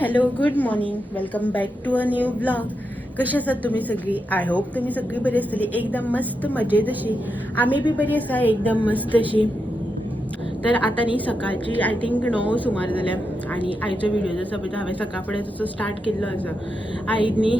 Hello good morning welcome back to a new blog. कशी आसात तुम्ही सगळी? आय होप तुम्ही सगळी बरी आसतली, एकदम मस्त मजेत अशी. आम्ही बी बरी आसा, एकदम मस्त अशी. तर आता न्ही सकाळची आय थिंक 9 सुमार जाल्या आणि आयचो व्हिडिओ जो आसा पळय तो हांवें सकाळ फुडें तसो स्टार्ट केल्लो आसा. आयज न्ही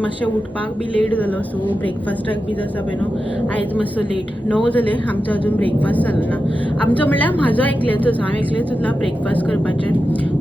मातशें उठपाक बी लेट जालो, सो ब्रेकफास्टाक बी जो आसा पळय न्हू आयज मातसो लेट. 9 जाले, आमचो अजून ब्रेकफास्ट जालो ना. आमचो म्हणल्यार म्हाजो एकल्याचोच, हांव एकलेंच उरलां ब्रेकफास्ट करपाचें.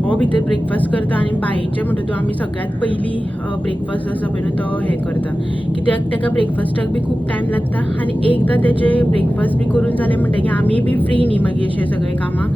हो भितर ब्रेकफास्ट करता आनी बायेचें म्हणटा तो आमी सगळ्यात पयली ब्रेकफास्ट जो आसा पळय न्हू तो हें करता, कित्याक ताका ब्रेकफास्टाक बी खूब टायम लागता आनी एकदां तेजें ब्रेकफास्ट बी करून जालें म्हणटकीर आमी बी फ्री न्ही मागीर अशें सगळें कामां.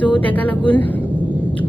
सो ताका लागून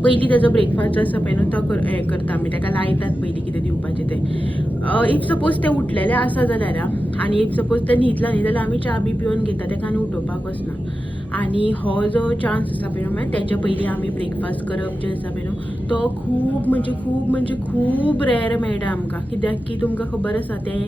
पयलीं तेजो ब्रेकफास्ट जो आसा पळय न्हू तो हें करता आमी, ताका लायतात पयलीं कितें दिवपाचें तें. इफ सपोज ते उठलेले आसा जाल्यार आनी इफ सपोज ते न्हिदला न्ही जाल्यार आमी च्या बी पिवन घेता, ताका आनी उठोवपाक वचना. आनी हो जो चान्स आसा पळय न्हू तेच्या पयलीं आमी ब्रेकफास्ट करप जें आसा पळय न्हू तो खूब खूब रॅर मेळटा आमकां. कित्याक की तुमकां खबर आसा तें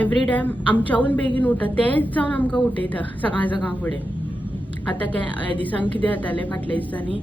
एवरी टायम आमच्याहून बेगीन उठता तेंच जावन आमकां उठयता सकाळ फुडें. आतां ह्या दिसांक कितें जातालें फाटल्या दिसांनी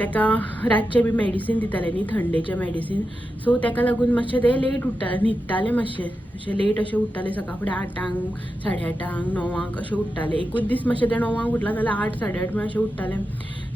ताका रातचें बी मेडिसीन दितालें न्ही, थंडेचें मेडिसीन. सो ताका लागून मातशें तें लेट उठतालें, न्हिदतालें मातशें अशें लेट अशें उठतालें सकाळ फुडें 8 8:30 9 अशें उठतालें. एकूच दीस मातशें तें 9 उठलां जाल्यार 8 8:30 म्हण अशें उठतालें.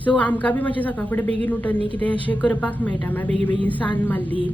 सो आमकां बी मातशें सकाळ फुडें बेगीन उठून न्ही कितें अशें करपाक मेळटा, म्हळ्यार बेगीन सान मारली,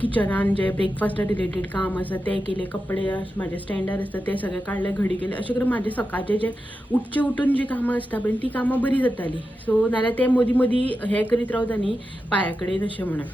किचनान जे ब्रेकफास्टा रिलेटेड काम आसा तें केलें, कपडे म्हाजे स्टँडार आसता ते सगळे काडले, घडी केले, अशें करून म्हाजे सकाळचे जे उठचे उठून जी कामां आसता पळय ती कामां बरी जातालीं. सो नाल्यार ते मदीं मदीं हें करीत रावता न्ही पांया कडेन अशें म्हणून.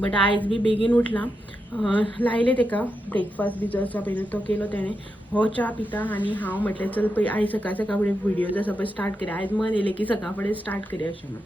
बट आयज बी बेगीन उठलां, लायलें ताका ब्रेकफास्ट बी जो आसा पळय तो केलो ताणें. हो च्या पिता आनी हांव म्हटलें चल पळय आयज सकाळ फुडें व्हिडिओ जो आसा पळय स्टार्ट करया. आयज मन येयलें की सकाळ फुडें स्टार्ट करया अशें म्हणून.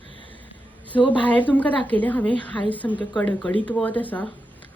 सो भायर तुमकां दाखयलें हांवें, आयज सामकें कडकडीत वत आसा.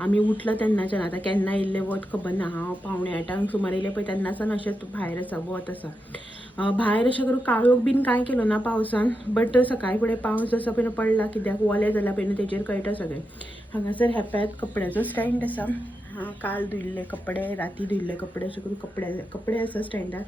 आमी उठला तेन्नाच्यान, आतां केन्ना येयल्लें वत खबर ना, हांव 7:45 सुमार येयलें पळय तेन्नाच्यान अशेंच भायर आसा, वत आसा. भायर अशें करून काळोख बीन कांय केलो ना पावसान, बट सकाळी फुडें पावस जो आसा पळय पडला, कित्याक वलें जाल्या पळय न्हू तेजेर कळटा सगळें. हांगासर हेपळ्यात कपड्याचो स्टँड आसा. काल धुयल्ले कपडे, राती धुयल्ले कपडे, अशें करून कपडे आसा स्टँडार.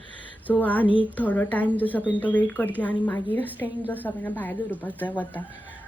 सो आनी थोडो टायम जो आसा पळय तो वेट करतलें आनी मागीर स्टँड जो आसा पळय भायर दवरपाक जाय वता.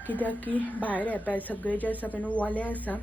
कित्याक की भायर हेपळ्यात सगळें जें आसा पळय न्हू वलें आसा.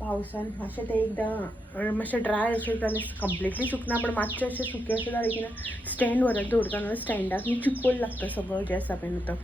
पावसान मातशें तें एकदां मातशें ड्राय अशें जालें, कंप्लिटली सुकना बट मातशें अशें सुकें अशें जालें की ना स्टँड व्हरत दवरता न्हू स्टँडाक न्ही चिकल लागता सगळं जें आसा पळय न्हू तो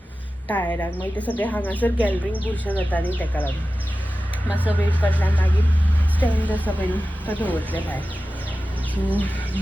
टायराक. मागीर तें सगळें हांगासर गॅलरींग बुरशें जाता न्ही ताका लागून मातसो वेट करतल्यान मागीर स्टँड जो आसा पळय न्हू तो दवरतलें भायर. सो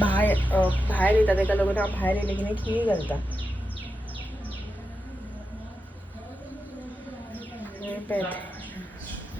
भायर येता ताका लागून हांव भायर येयलें की ना खी घालता.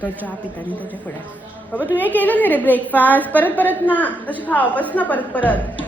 तो च्या पिता न्ही ताच्या फुडें. बाबा तुवें केलो न्ही रे ब्रेकफास्ट, परत ना तशें खावपाच ना परत.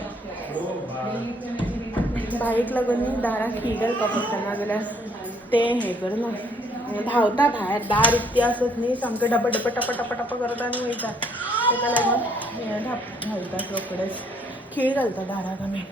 भायेक लागून न्ही दाराक खी घालपाक पडटा, ना जाल्यार तें हें करना, धांवता भायर. दार उक्ती आसत न्ही सामकें टप करता आनी वयता. ताका लागून हें घालता रोखडेंच खीळ घालता दाराक आमी.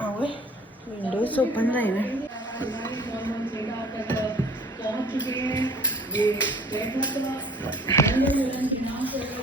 आवय विंडोज ओपन जायना.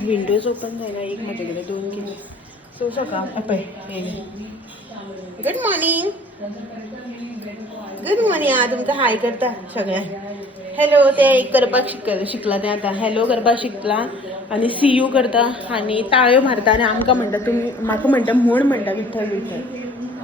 विंडोज ओपन जायना, एक म्हाजे कडेन 2 केली. सो सकाळ पळय येयलें. गुड मॉर्निंग तुमकां हाय करता सगळ्यांक. हॅलो ते एक करपाक शिकला तें आतां हॅलो करपाक शिकला आनी सी यू करता आनी ताळयो मारता आनी आमकां म्हणटा तुमी म्हाका म्हणटा म्हूण म्हणटा विठ्ठल विठ्ठल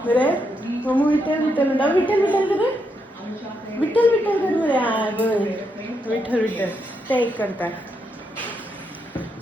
बरें. मम्मी विठ्ठल विठ्ठल म्हणटा, विठ्ठल विठ्ठल कर विठ्ठल विठ्ठल कर बरें. आं बरें विठ्ठल विठ्ठल तें एक करता.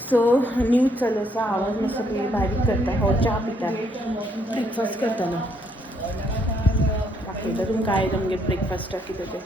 सो न्यूज चालू आसा, आवाज मातसो पयलीं बारीक करता. हो च्या पिता ब्रेकफास्ट करतना. दाखयता तुमकां आयज आमगेर ब्रेकफास्टाक कितें तें.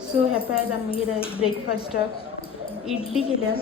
सो हे पळय आमगेर ब्रेकफास्टाक इडली केल्या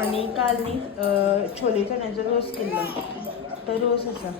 आनी काल न्ही छोले चण्याचो रोस केल्लो, तो रोस आसा.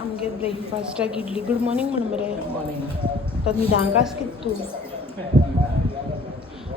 आमगे ब्रेकफास्टाक इडली. गुड मॉर्निंग म्हण मरे. तो न्हिदांक आस कितें तूं?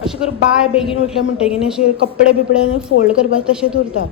अशें करून बाय बेगीन उठलें म्हणटकीर न्ही अशें कपडे बिपडे फोल्ड करपाक तशेंच उरता.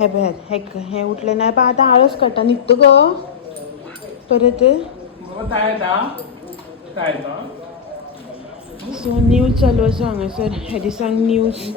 हे पळयात हें उठलें ना पळय आतां आळस काडटा. न्हिदता गो परत. सो न्यूज चालू आसा हांगासर. ह्या दिसांक न्यूज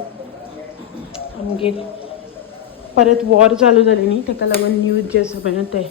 आमगेर परत वॉर चालू जालें न्ही ताका लागून न्यूज जें आसा पळय न्हू तें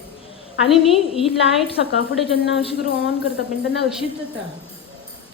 आणि न्ही ही लायट सकाळ फुडें जेन्ना अशी करून ऑन करता पळय तेन्ना अशीच जाता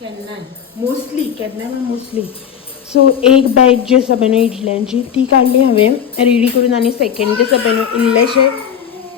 केन्नाय मोस्टली केन्नाय मोस्टली. सो एक बॅग जी आसा पळय न्हू इडल्यांची ती काडली हांवें रेडी करून आनी सेकंड जे आसा पळय न्हू इल्लेशें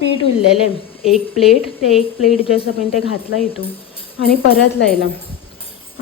पीठ उरलेलें एक प्लेट ते एक प्लेट जे आसा पळय तें घातलां हितून आनी परत लायलां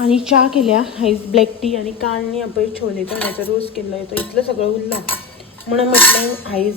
आनी च्या केल्या आयज ब्लॅक टी आनी काल न्ही पळय छोले चण्याचो रोस केल्लो तो इतलो सगळो उरला म्हणून म्हटलें आयज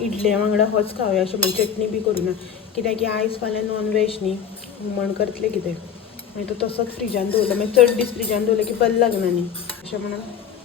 इडल्या वांगडा होच खावया अशें म्हणून चटणी बी करूना कित्याक की आयज फाल्यां नॉन वेज न्ही हुमण करतलें कितें आनी तो तसोच फ्रिजान दवरलो मागीर चड दीस फ्रिजान दवरलो की बरें लागना न्ही अशें म्हणून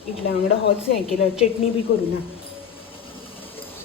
इडल्या वांगडा होच हें केलो चटणी बी करूना.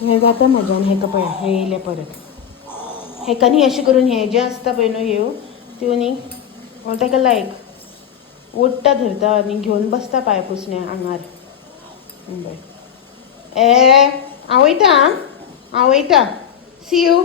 हें जाता म्हाज्यान हेका पळया हें येयलें परत हेका न्ही अशें करून हें जें आसता पळय न्हू ह्यो त्यो न्ही तेका लायक ओडटा धरता आनी घेवन बसता पांय पुसण्या आंगार हांव वयता हांव वयता सी यू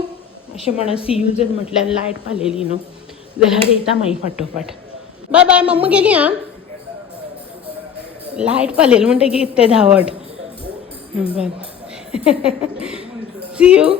अशें म्हणून सी यू जर म्हटल्यार लायट पालेली न्हू जाल्यार येता मागीर फाटोफाट बाय बाय मम्मा गेली आं लायट पालेली म्हणटकीर तें धांवट सी यू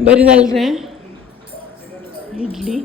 बरी जाली रे इडली.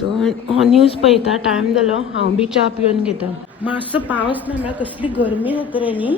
सो हो न्यूज पळयता टायम जालो हांव बी च्या पिवन घेता. मातसो पावस ना म्हळ्यार कसली गरमी जाता रे न्ही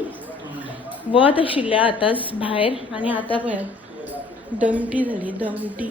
वत आशिल्लें आतांच भायर आनी आतां पळय दमटी जाली दमटी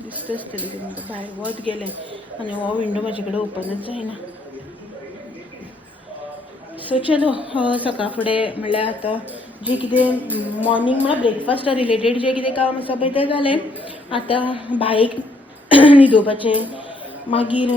दिसता आसतली तुमकां भायर वत गेलें आनी हो विंडो म्हाजे कडेन ओपनच जायना. सो चलो सकाळ फुडें म्हणल्यार आतां जें कितें मॉर्निंग म्हळ्यार ब्रेकफास्टा रिलेटेड जें कितें काम आसा पळय तें जालें. आतां बायक न्हिदोवपाचें मागीर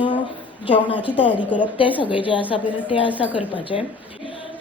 जेवणाची तयारी करप तें सगळें जें आसा पळय तें आसा करपाचें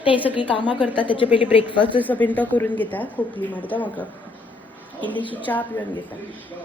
तें सगळीं कामां करता तेचे पयलीं ब्रेकफास्ट आसा पळय तो करून घेता खोकली मारता म्हाका इल्लीशी च्या पिवन घेता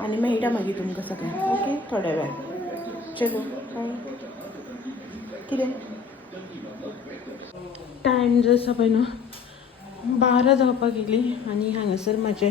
आनी मेळटा मागीर तुमकां सगळ्यांक ओके थोड्या वेळ चलो कितें टायम जो आसा पळय न्हू 12 जावपाक गेली आनी हांगासर म्हाजें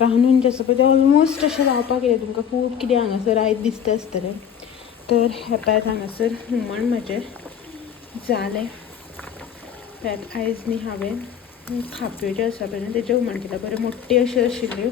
रांदून जें आसा पळय तें ऑलमोस्ट अशें जावपाक गेलें तुमकां खूब कितें हांगासर आयज दिसता आसतलें. तर हे पळयात हांगासर हुमण म्हाजें जालें पळयात आयज न्ही हांवें खाप्यो ज्यो आसा पळय न्हू तेजें हुमण केलां बरें मोट्यो अश्यो आशिल्ल्यो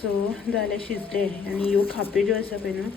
सो जालें शिजलें आनी ह्यो खाप्यो ज्यो आसा पळय न्हू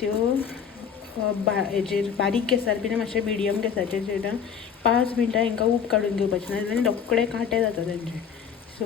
त्यो हेजेर बारीक गॅसार बी मातशें मिडियम गॅसाचेर जेन्ना 5 मिनटां हांकां उब काडून घेवपाचें नाजाल्यार रोखडे कांटे जाता तेंचे. सो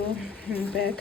पळयात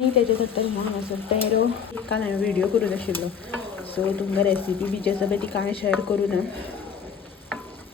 आनी तेजे नंतर हांगासर तेरो काल हांवें विडियो करून आशिल्लो सो तुमकां रेसिपी बी जी आसा पळय ती कांय शेअर करूना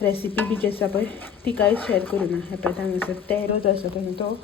रेसिपी बी जी आसा पळय ती कांयच शेअर करूना. हे पळयात हांगासर तेरो जो आसा पळय तो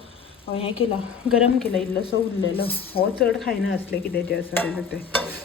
हें केला गरम केला इल्लोसो उरलेलो हो चड खायना आसलें कितें जें आसा पळय तें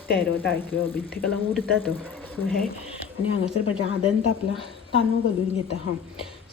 तेरो ताळकिळो बी तेका लागून उरता तो. सो हें आनी हांगासर म्हाजें आदन तापलां तांदूळ घालून घेता हांव.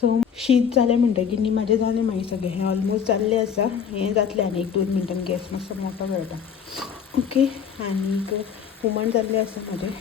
सो शीत जालें म्हणटकीर न्ही म्हाजें जालें मागीर सगळें हें ऑलमोस्ट जाल्लें आसा हें जातलें आनी 1-2 मिनटान गॅस मातसो मोठो करता ओके. आनीक हुमण जाल्लें आसा म्हाजें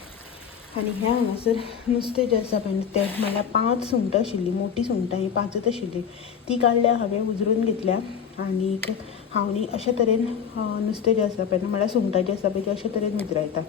आनी हें हांगासर नुस्तें जें आसा पळय तें म्हणल्यार 5 सुंगटां आशिल्लीं मोठी सुंगटां ही 5च आशिल्लीं ती काडल्या हांवें उजरून घेतल्या. आनीक हांव न्ही अशे तरेन नुस्तें जें आसा पळय म्हणल्यार सुंगटां जीं आसा पळय ती अशे तरेन उजरायता.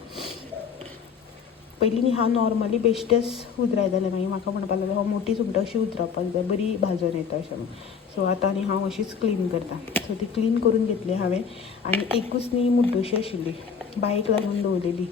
पयलीं न्ही हांव नॉर्मली बेश्टेच उजरायतालें मागीर म्हाका म्हणपाक लागलो हांव मोठी सुंगटां अशी उजरावपाक जाय बरी भाजून येता अशें म्हणून. सो आतां न्ही हांव अशीच क्लीन करता. सो ती क्लीन करून घेतली हांवें आनी एकूच न्ही मुड्डोशी आशिल्ली बायक लागून दवरलेली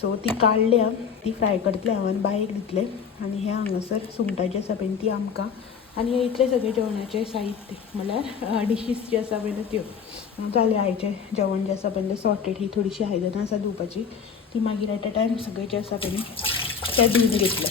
सो ती काडल्या ती फ्राय करतलें हांव आनी बायक दितलें. आनी हें हांगासर सुंगटां जीं आसा पळय तीं आमकां आनी हे इतलें सगळें जेवणाचें साहित्य म्हणल्यार डिशीज जी आसा पळय त्यो जालें आयचें जेवण जें आसा पळय तें सॉर्टेड. ही थोडीशी आयदनां आसा धुवपाची ती मागीर एट अ टायम सगळें जें आसा पळय तें धुवन घेतलें.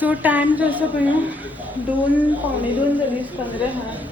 सो टायम जो आसा पळय न्हू 2-2:45 जालीं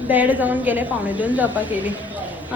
1:30 जावन गेले 1:45 जावपाक येयली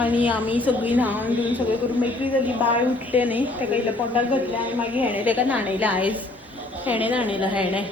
आनी आमी सगळीं न्हांवन धुवन सगळें करून मेकळी जाली. बाळ उठलें न्ही तेका इल्लें पोटाक घातलें आनी मागीर हेणें तेका न्हाणयलें आयज हेणें न्हाणयलो हेणें.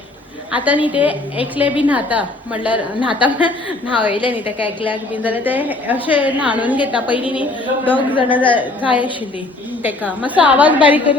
आतां न्ही तें एकलें बी न्हाता म्हणल्यार न्हाता न्हावयलें न्ही तेका एकल्याक बीन जाल्यार तें अशें न्हाणून घेता. पयलीं न्ही 2 जाणां जाय आशिल्लीं तेका. मातसो आवाज बारीक कर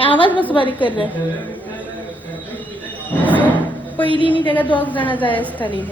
आवाज मातसो बारीक कर रे. पयलीं न्ही तेका 2 जाणां जाय आसतालीं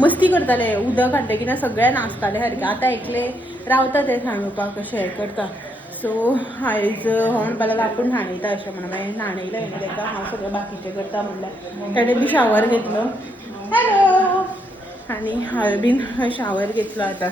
मस्ती करताले उदक हाडलें की ना सगळ्या नाचताले सारकें. आतां एकलें रावता तें न्हाणोवपाक अशें हें करता सो आयज हो म्हणपाक आपूण न्हाणयता अशें म्हणून मागीर न्हाणयलें हांवें ताका हांव सगळें बाकीचें करता म्हणल्यार ताणें बी शावर घेतलो हॅलो आनी हांवें बीन शावर घेतलो आतां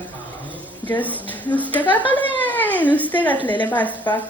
जस्ट नुस्तें कापलें नुस्तें घातलेलें भाजपाक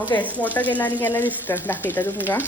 ओके मोटो केला आनी केला दिसता दाखयता तुमकां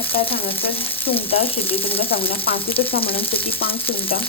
आतां हांगासर सुंगटां आशिल्लीं तुमकां सांगूना 5 आसा म्हणून ती 5 सुंगटां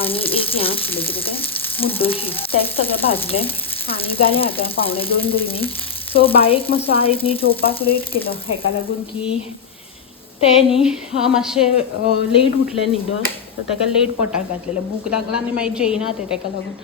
आनी एक हें आशिल्लें कितें तें मुड्डोशी तें सगळें भाजलें आनी जालें आतां 1:45 जालीं न्ही सो बायक मातसो आयज न्ही जेवपाक लेट केलो हेका लागून की तें न्ही मातशें लेट उठलें न्हिदोन सो ताका लेट पोटाक घातलेलें भूक लागला आनी मागीर जेयना तें ताका लागून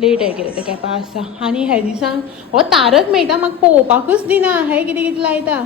लेट हें केलें तें केपें आसा आनी ह्या दिसांक हो तारक मेहता म्हाका पळोवपाकूच दिना हें कितें कितें लायता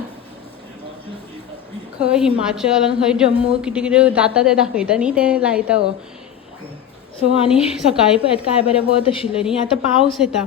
खंय हिमाचल आनी खंय जम्मू कितें कितें जाता तें दाखयता न्ही तें लायता हो सो आनी सकाळीं पळयत काय बरें वत आशिल्लें न्ही आतां पावस येता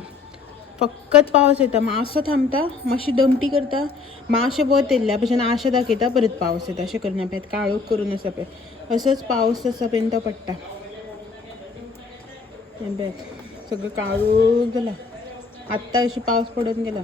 फकत पावस येता मातसो थांबता मातशी दमटी करता मातशें वत येयल्ल्या भशेन आशा दाखयता परत पावस येता अशें करना पळय काळोख करून आसा पळय असोच पावस आसा पळय तो पडटा हें पळय सगळें काळोख जाला आत्तां अशी पावस पडून गेला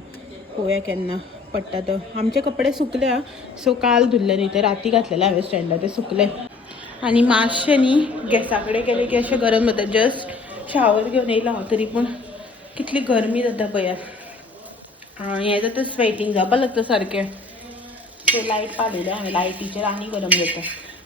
पळोवया केन्ना पडटा तो आमचे कपडे सुकले सो काल धुल्ले न्ही ते राती घातलेले हांवें स्टँडार ते सुकले आनी मातशें न्ही गॅसा कडेन गेलें की अशें गरम जाता जस्ट शावर घेवन येयला हांव तरी पूण कितली गरमी जाता पळयात हें जाता स्वेटींग जावपाक लागता सारकें सो लायट पावयलें हांवें लायटीचेर आनी गरम जाता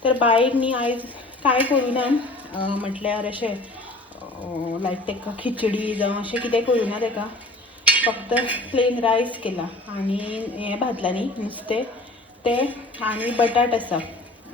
तर बायक न्ही आयज कांय करूना म्हटल्यार अशें लायक ताका खिचडी जावं अशें कितें करूना ताका फक्त प्लेन रायस केला आनी हें भाजलां न्ही नुस्तें तें आनी बटाट आसा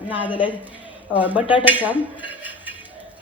नाजाल्यार बटाट आसा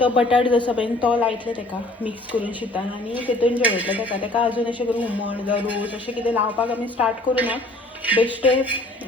तो बटाट जो आसा पळय तो लायतले ताका मिक्स करून शितान आनी तितून जेवयतले ताका आजून अशें करून हुमण जावं रोस अशें कितें लावपाक आमी स्टार्ट करूना बेश्टे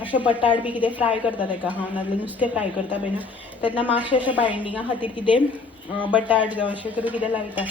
अशें बटाट बी कितें फ्राय करता ताका हांव नाजाल्यार नुस्तें फ्राय करता पळय न्हू तेन्ना मातशें अशें बायंडिंगा खातीर कितें बटाट जावं अशें करून कितें लायता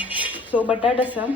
सो बटाट आसा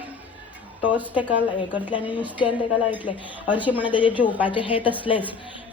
तोच ताका हें करतलें आनी नुस्त्यान ताका लायतलें अशें म्हणून तेजें जेवपाचें हें तसलेंच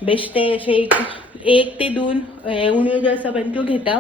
बेश्टें अशें एक ते 2 हे उणयो ज्यो आसा पळय त्यो घेता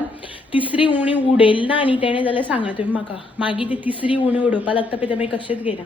तिसरी उणी उडयली ना आनी तेणें जाल्यार सांगा तुमी म्हाका मागीर ती तिसरी उणी उडोवपाक लागता पळय तें मागीर कशेंच घेयना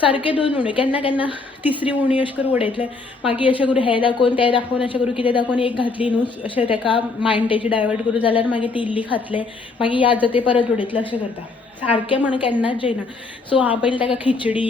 सारकें 2 उण्यो केन्ना केन्ना तिसरी उणी अशें करून उडयतलें मागीर अशें करून हें दाखोवन तें दाखोवन अशें करून कितें दाखोवन एक घातली न्हू अशें ताका मायंड तेजी डायवर्ट करून जाल्यार मागीर ती इल्ली खातलें मागीर याद जाता तें परत उडयतलें अशें करता सारकें म्हणून केन्नाच जेयना सो हांव पयलीं ताका खिचडी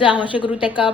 जावं अशें करून ताका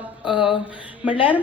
म्हणल्यार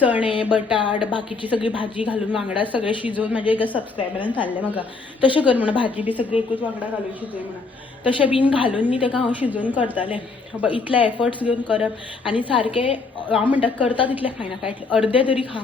चणे बटाट बाकीची सगळी भाजी घालून वांगडा सगळें शिजोवन म्हाजे एका सबस्क्रायबरान सांगलें म्हाका तशें कर म्हणून भाजी बी सगळी एकूच वांगडा घालून शिजय म्हणून तशें बीन घालून न्ही ताका हांव शिजोवन करतालें इतले एफर्ट्स घेवन करप आनी सारकें हांव म्हणटा करता तितलें खायना काय अर्दे तरी खा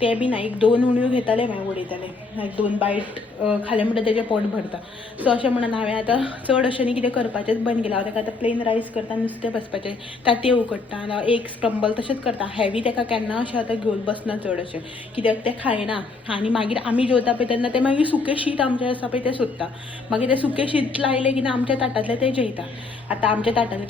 तें बी ना एक 2 उणयो घेतालें मागीर उडयतालें 2 बायट खालें म्हणटा तेजें पोट भरता सो अशें म्हणून हांवें आतां चड अशें न्ही कितें करपाचेंच बंद केलां हांव ताका आतां प्लेन रायस करता नुस्तें बसपाचें तांतयां उकडटा एक स्क्रम्बल तशेंच करता हेवी ताका केन्ना अशें आतां घेवन बसना चड अशें कित्याक तें खायना आनी मागीर आमी जेवता पळय तेन्ना तें मागीर सुकें शीत आमचें आसा पळय तें सोदता मागीर तें सुकें शीत लायलें की आमच्या ताटांतलें तें जेयता आतां आमच्या ताटांतलें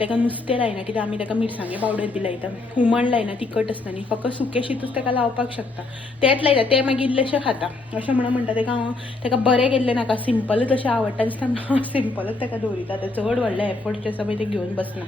ताका नुस्तें लायना कित्याक आमी ताका मिरसांगे पावडर बी लायता हुमण लायना तिखट आसता न्ही फकत सुकें शीतूच ताका लावपाक शकता तेंच लायता तें मागीर इल्लेशें खाता अशें म्हणून म्हणटा ताका हांव ताका बरें केल्लें नाका सिंपलूच अशें आवडटा दिसता हांव सिंपलूच ताका दवरिता आतां चड व्हडले एफर्ट्स जे आसा पळय ते घेवन बसना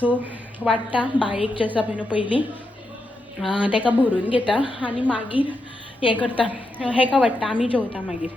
सो वाडटा बायक जें आसा पळय न्हू पयलीं ताका भरून घेता आनी मागीर हें करता हेका वाडटा आमी जेवता मागीर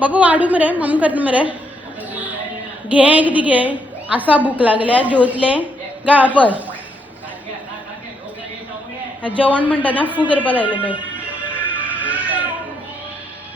बाबा वाडू मरे मम करता मरे घे कितें घे आसा भूक लागल्यार जेवतलें गा पळय जेवण म्हणटाना फू करपा लायलें पळय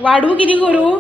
वाडू कितें करूं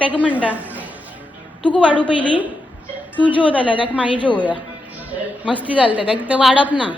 ताका म्हणटा तुका वाडू पयलीं तूं जेव जाल्यार ताका मागीर जेवया मस्ती जालें ताका तें वाडप ना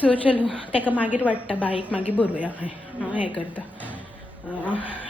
सो चलो ताका मागीर वाडटा बायक मागीर भरुया हांव हें करता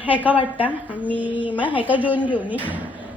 हेका वाडटा आमी म्हळ्यार हेका जेवन घेवनी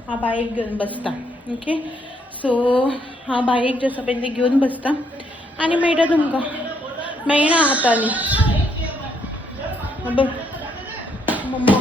हांव बायक घेवन बसता ओके सो हांव बायक जें आसा पळय तें घेवन बसता आनी मेळटा तुमकां मेळना आतां न्ही मम्मा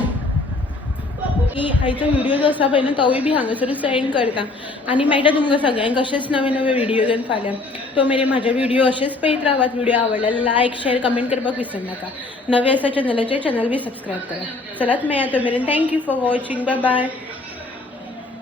की आयचो व्हिडिओ जो आसा पळय न्हू तोवूय बी हांगासरूच एंड करता आनी मेळटा तुमकां सगळ्यांक अशेंच नवे नवे व्हिडिओ घेवन फाल्यां तो मेरेन म्हाजे व्हिडिओ अशेंच पळयत रावात व्हिडिओ आवडल्यार लायक शेअर कमेंट करपाक विसरू नाका नवे आसा चॅनल बी सबस्क्रायब करा चलात मेळया तो मेरेन thank you for watching bye bye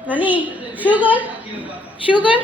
नानी शुगर शुगर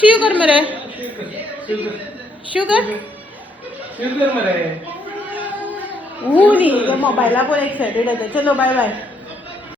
शुगर मरे शुगर ऊनी मोबायला पण एक्सायटेड होता. चलो बाय बाय.